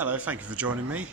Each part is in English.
Hello, thank you for joining me.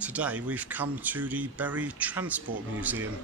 Today we've come to the Bury Transport Museum.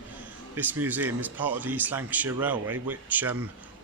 This museum is part of the East Lancashire Railway, which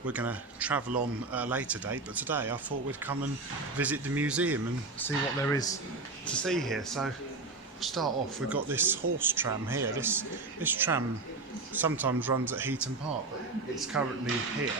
we're going to travel on at a later date, but today I thought we'd come and visit the museum and see what there is to see here. So we'll start off, we've got this horse tram here. This tram sometimes runs at Heaton Park, but it's currently here.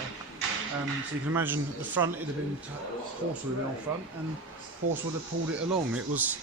So you can imagine at the front, it'd have been horse would have been on front and horse would have pulled it along. It was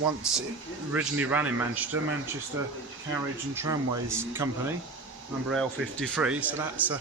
once it originally ran in Manchester Carriage and Tramways Company, number L53. So that's a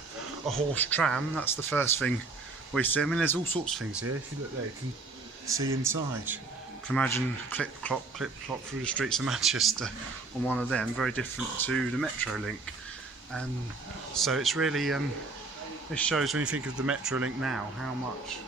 horse tram. That's the first thing we see. I mean, there's all sorts of things here. If you look there, you can see inside. You can imagine clip clop through the streets of Manchester on one of them. Very different to the Metrolink, and so it's really this shows, when you think of the Metrolink now, how much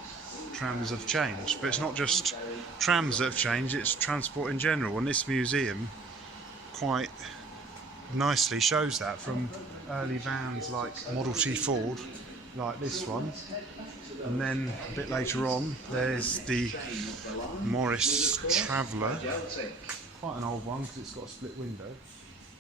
trams have changed. But it's not just trams that have changed, it's transport in general, and this museum quite nicely shows that, from early vans like Model T Ford, like this one, and then a bit later on there's the Morris Traveller, quite an old one because it's got a split window.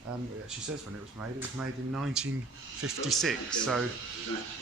It actually says when it was made. It was made in 1956, so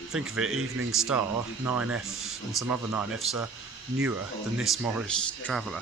think of it, Evening Star, 9F and some other 9Fs are newer than this Morris Traveller.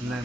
And then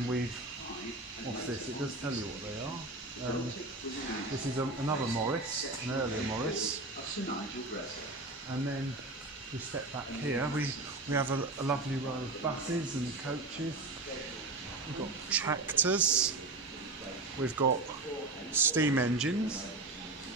what's this? It does tell you what they are. This is another Morris, an earlier Morris. And then we step back here, we have a lovely row of buses and coaches. We've got tractors. We've got steam engines.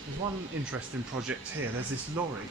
There's one interesting project here. There's this lorry,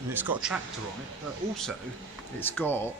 and it's got a tractor on it, but also it's got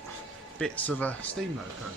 bits of a steam loco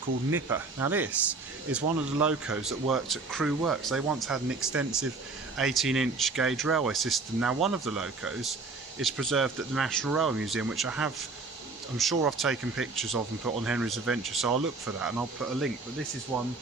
called Nipper. Now this is one of the locos that worked at Crewe Works. They once had an extensive 18-inch gauge railway system. Now one of the locos is preserved at the National Railway Museum, which I'm sure I've taken pictures of and put on Henry's Adventure, so I'll look for that and I'll put a link. But this is one,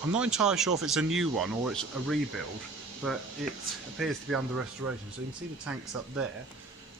I'm not entirely sure if it's a new one or it's a rebuild, but it appears to be under restoration. So you can see the tanks up there.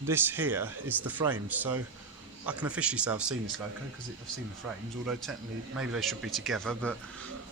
This here is the frames, so I can officially say I've seen this loco because I've seen the frames, although technically maybe they should be together, but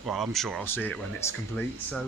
well, I'm sure I'll see it when it's complete. So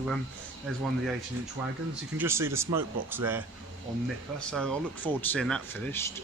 there's one of the 18-inch wagons. You can just see the smoke box there on Nipper, so I'll look forward to seeing that finished.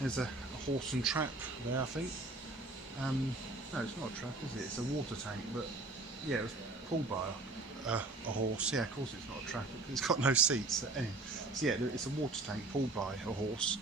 There's a horse and trap there, I think. No, it's not a trap, is it? It's a water tank, but yeah, it was pulled by a horse. Yeah, of course it's not a trap because it's got no seats. Anyway, so yeah, it's a water tank pulled by a horse.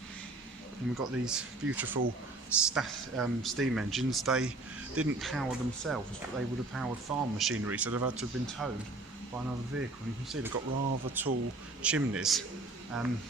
And we've got these beautiful steam engines. They didn't power themselves, but they would have powered farm machinery, so they've had to have been towed by another vehicle. And you can see they've got rather tall chimneys. And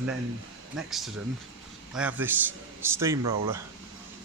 then next to them, they have this steamroller.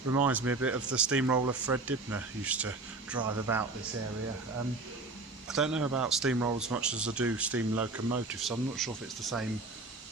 Reminds me a bit of the steamroller Fred Dibner used to drive about this area. I don't know about steamrollers as much as I do steam locomotives, so I'm not sure if it's the same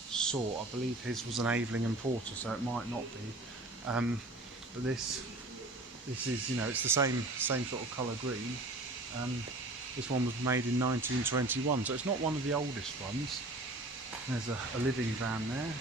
sort. I believe his was an Aveling and Porter, so it might not be. But this is, you know, it's the same sort of colour green. This one was made in 1921, so it's not one of the oldest ones. There's a living van there.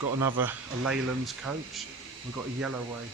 Got another Leyland's coach. We've got a Yellowway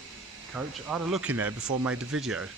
coach. I had a look in there before I made the video,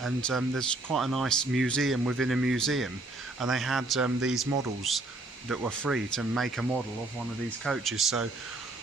and there's quite a nice museum within a museum, and they had these models that were free to make a model of one of these coaches. So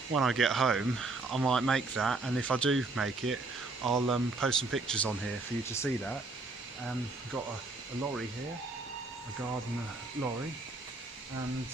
when I get home I might make that, and if I do make it, I'll post some pictures on here for you to see that. Got a lorry here, a Gardner lorry, and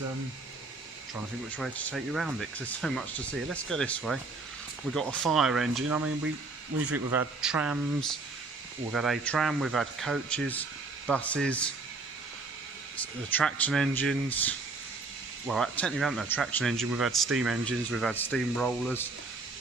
trying to think which way to take you around it because there's so much to see. Let's go this way. We've got a fire engine. I mean, we think we've had trams, we've had a tram, we've had coaches, buses, traction engines. Well, technically we haven't had a traction engine, we've had steam engines, we've had steam rollers,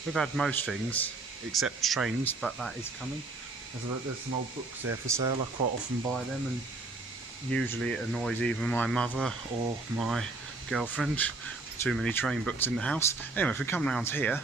we've had most things except trains, but that is coming. There's some old books there for sale. I quite often buy them, and usually it annoys either my mother or my girlfriend. Too many train books in the house. Anyway, if we come round here,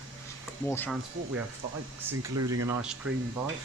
more transport. We have bikes, including an ice cream bike,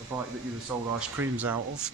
a bike that you'd have sold ice creams out of.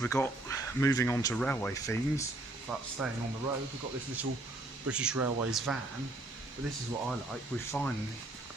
We've got, moving on to railway themes, but staying on the road, we've got this little British Railways van. But this is what I like. We've finally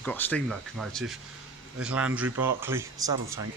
got a steam locomotive. There's Landry Barclay saddle tank,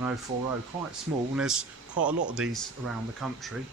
an 040, quite small, and there's quite a lot of these around the country.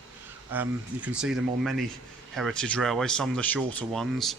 You can see them on many heritage railways, some of the shorter ones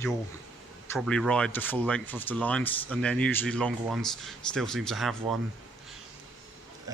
you'll probably ride the full length of the lines, and then usually longer ones still seem to have one,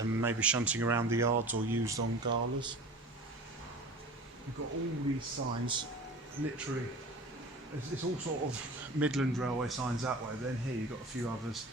maybe shunting around the yards or used on galas. You've got all these signs, literally, it's all sort of Midland Railway signs that way, but then here you've got a few others.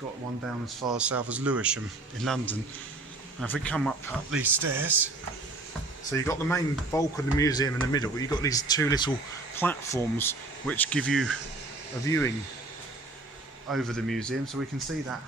Got one down as far south as Lewisham in London. Now if we come up these stairs, so you've got the main bulk of the museum in the middle, but you've got these two little platforms which give you a viewing over the museum, so we can see that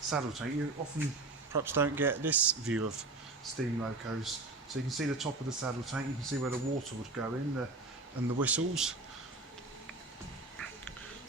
saddle tank. You often perhaps don't get this view of steam locos, so you can see the top of the saddle tank, you can see where the water would go in, and the whistles.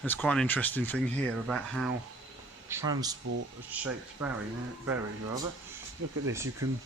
There's quite an interesting thing here about how transport has shaped Bury rather. Look at this, you can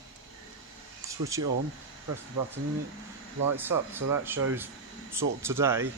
switch it on, press the button and it lights up, so that shows sort of today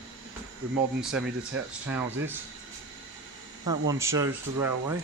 with modern semi-detached houses. That one shows the railway,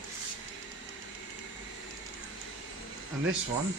and this one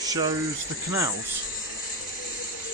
shows the canals.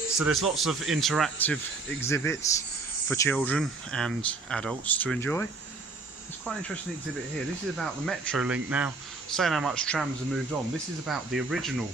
So there's lots of interactive exhibits for children and adults to enjoy. There's quite an interesting exhibit here. This is about the Metro link. Now, saying how much trams have moved on, this is about the original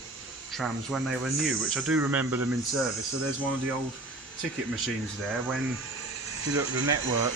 trams when they were new, which I do remember them in service. So there's one of the old ticket machines there when, if you look, the network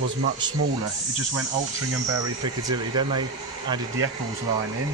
was much smaller. It just went Altrincham, Bury, Piccadilly. Then they added the Eccles line in,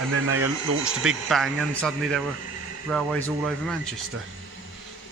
and then they launched a big bang, and suddenly there were railways all over Manchester.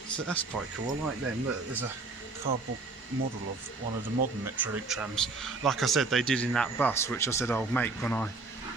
So that's quite cool. I like them. Look, there's a cardboard model of one of the modern Metrolink trams. Like I said, they did in that bus, which I said I'll make when I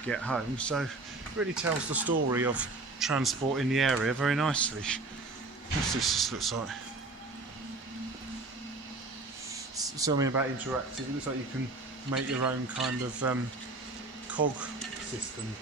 get home. So it really tells the story of transport in the area very nicely. What's this looks like? Something about interactive. It looks like you can make your own kind of cog system.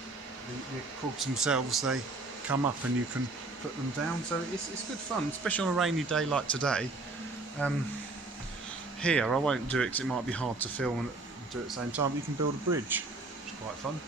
The cogs themselves, they come up and you can put them down, so it's good fun, especially on a rainy day like today. Here I won't do it because it might be hard to film and do it at the same time, but you can build a bridge, which is quite fun.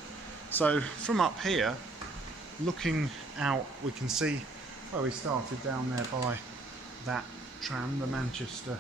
So from up here, looking out, we can see where we started down there by that tram, the Manchester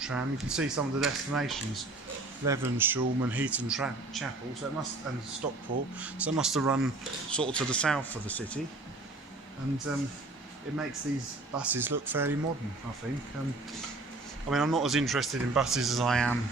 tram. You can see some of the destinations, Leven, Shulman, Heaton Chapel, so it must, and Stockport, so it must have run sort of to the south of the city, and it makes these buses look fairly modern, I think. I mean, I'm not as interested in buses as I am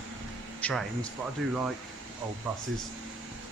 trains, but I do like old buses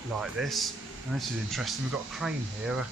like this. And this is interesting, we've got a crane here, a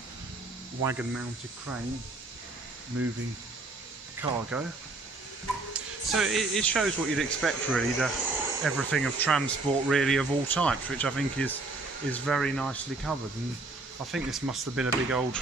wagon mounted crane moving cargo. So it shows what you'd expect really, everything of transport really of all types, which I think is very nicely covered. And I think this must have been a big old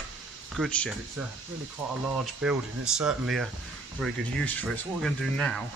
goods shed. It's really quite a large building. It's certainly a very good use for it. So what we're going to do now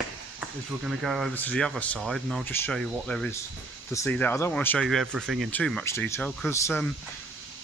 is we're going to go over to the other side and I'll just show you what there is to see there. I don't want to show you everything in too much detail because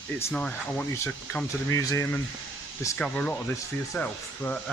it's nice. I want you to come to the museum and discover a lot of this for yourself, but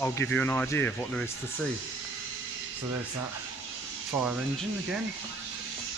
I'll give you an idea of what there is to see. So there's that fire engine again. You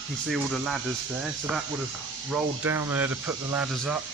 can see all the ladders there, so that would have rolled down there to put the ladders up.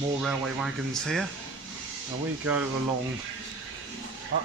More railway wagons here. Now we go along up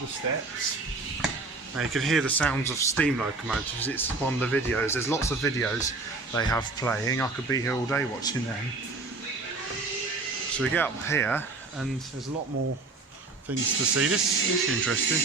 the steps. Now you can hear the sounds of steam locomotives. It's one of the videos. There's lots of videos they have playing. I could be here all day watching them. So we get up here and there's a lot more things to see. This is interesting.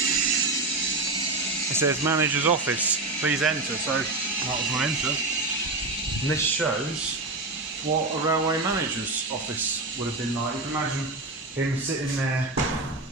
It says manager's office, please enter. So might as well enter. And this shows what a railway manager's office would have been like. You can imagine him sitting there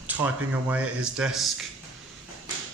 typing away at his desk.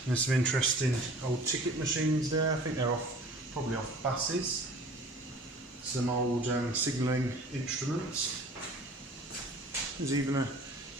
There's some interesting old ticket machines there. I think they're probably off buses. Some old signalling instruments. There's even an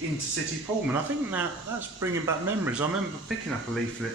intercity Pullman. I think that's bringing back memories. I remember picking up a leaflet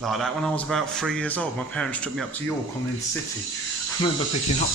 like that when I was about 3 years old. My parents took me up to York on the intercity. I remember picking up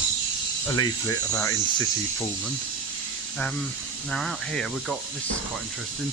a leaflet about intercity Pullman. Now out here we've got, this is quite interesting,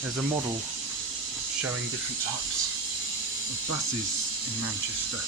there's a model showing different types of buses in Manchester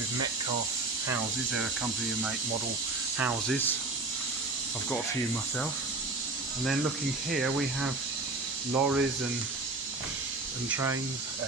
with Metcalfe houses. They're a company who make model houses. I've got a few myself. And then looking here we have lorries and trains,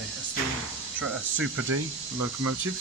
a Super D locomotive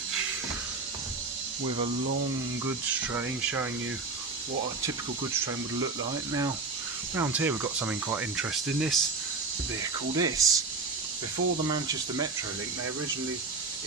with a long goods train, showing you what a typical goods train would look like. Now round here we've got something quite interesting. This vehicle, before the Manchester Metro link, it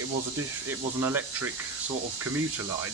was an electric sort of commuter line,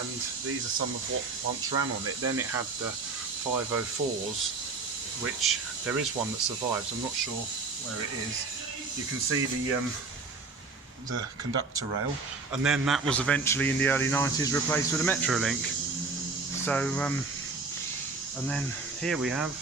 and these are some of what once ran on it. Then it had the 504s, which there is one that survives. I'm not sure where it is. You can see the conductor rail, and then that was eventually in the early 90s replaced with a Metrolink. So and then here we have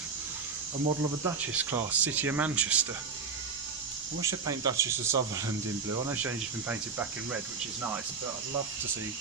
a model of a Duchess class, City of Manchester. I wish they'd paint Duchess of Sutherland in blue. I know she's just been painted back in red, which is nice, but I'd love to see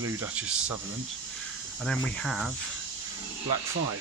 blue Duchess of Sutherland. And then we have Black 5,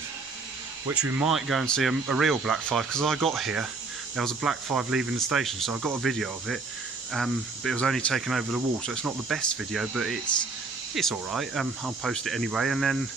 which we might go and see a real Black 5, because I got here, there was a Black 5 leaving the station, so I got a video of it, but it was only taken over the wall, so it's not the best video, but it's alright. I'll post it anyway, and then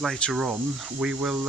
later on we will,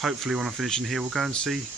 hopefully when I finish in here, we'll go and see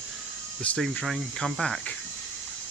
the steam train come back.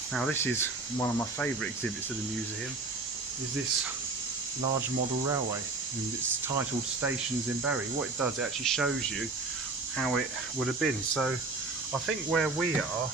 Now this is one of my favourite exhibits of the museum, is this large model railway, and it's titled Stations in Bury. What it does, it actually shows you how it would have been. So I think where we are,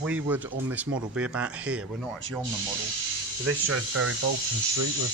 we would on this model be about here. We're not actually on the model, but this shows Bury Bolton Street with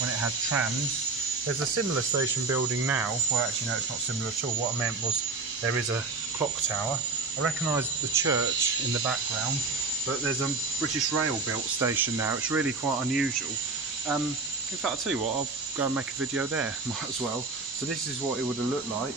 when it had trams. There's a similar station building now. Well, actually no, it's not similar at all. What I meant was there is a clock tower. I recognise the church in the background, but there's a British Rail built station now. It's really quite unusual. In fact, I'll tell you what, I'll go and make a video there, might as well. So this is what it would have looked like.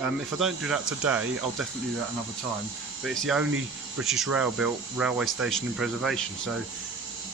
If I don't do that today, I'll definitely do that another time. But it's the only British Rail built railway station in preservation, so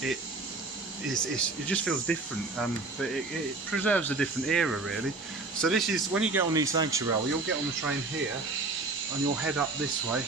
it just feels different, but it preserves a different era really. So this is, when you get on the East Lancashire Railway, you'll get on the train here, and you'll head up this way,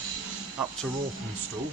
up to Rawtenstall.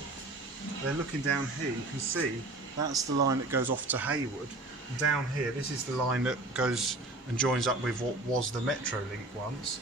Then looking down here, you can see that's the line that goes off to Haywood. And down here, this is the line that goes and joins up with what was the Metrolink once.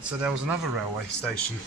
So there was another railway station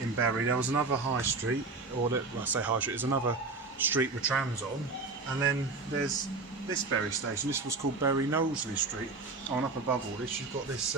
in Bury. There was another high street, or when I say high street, there's another street with trams on. And then there's this Bury station. This was called Bury Knowsley Street. Oh, and up above all this, you've got this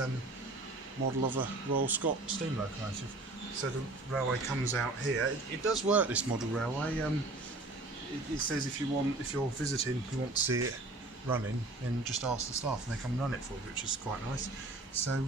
model of a Royal Scot steam locomotive. So the railway comes out here. It does work, this model railway. It says if you're visiting, you want to see it running, then just ask the staff and they come and run it for you, which is quite nice. So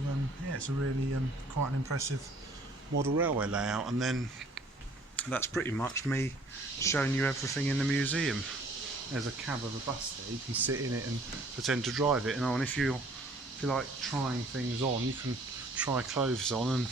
yeah, it's a really quite an impressive model railway layout. And then that's pretty much me showing you everything in the museum. There's a cab of a bus there. You can sit in it and pretend to drive it. And if you like trying things on, you can try clothes on, and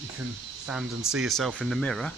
you can stand and see yourself in the mirror.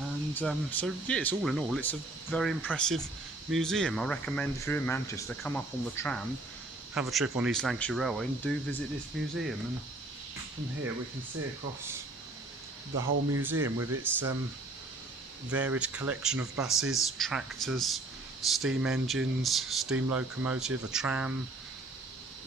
And so yeah, it's all in all, it's a very impressive museum. I recommend, if you're in Manchester, come up on the tram, have a trip on East Lancashire Railway, and do visit this museum. And from here we can see across the whole museum with its varied collection of buses, tractors, steam engines, steam locomotive, a tram,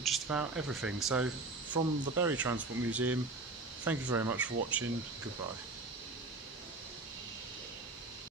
just about everything. So from the Bury Transport Museum, thank you very much for watching. Goodbye.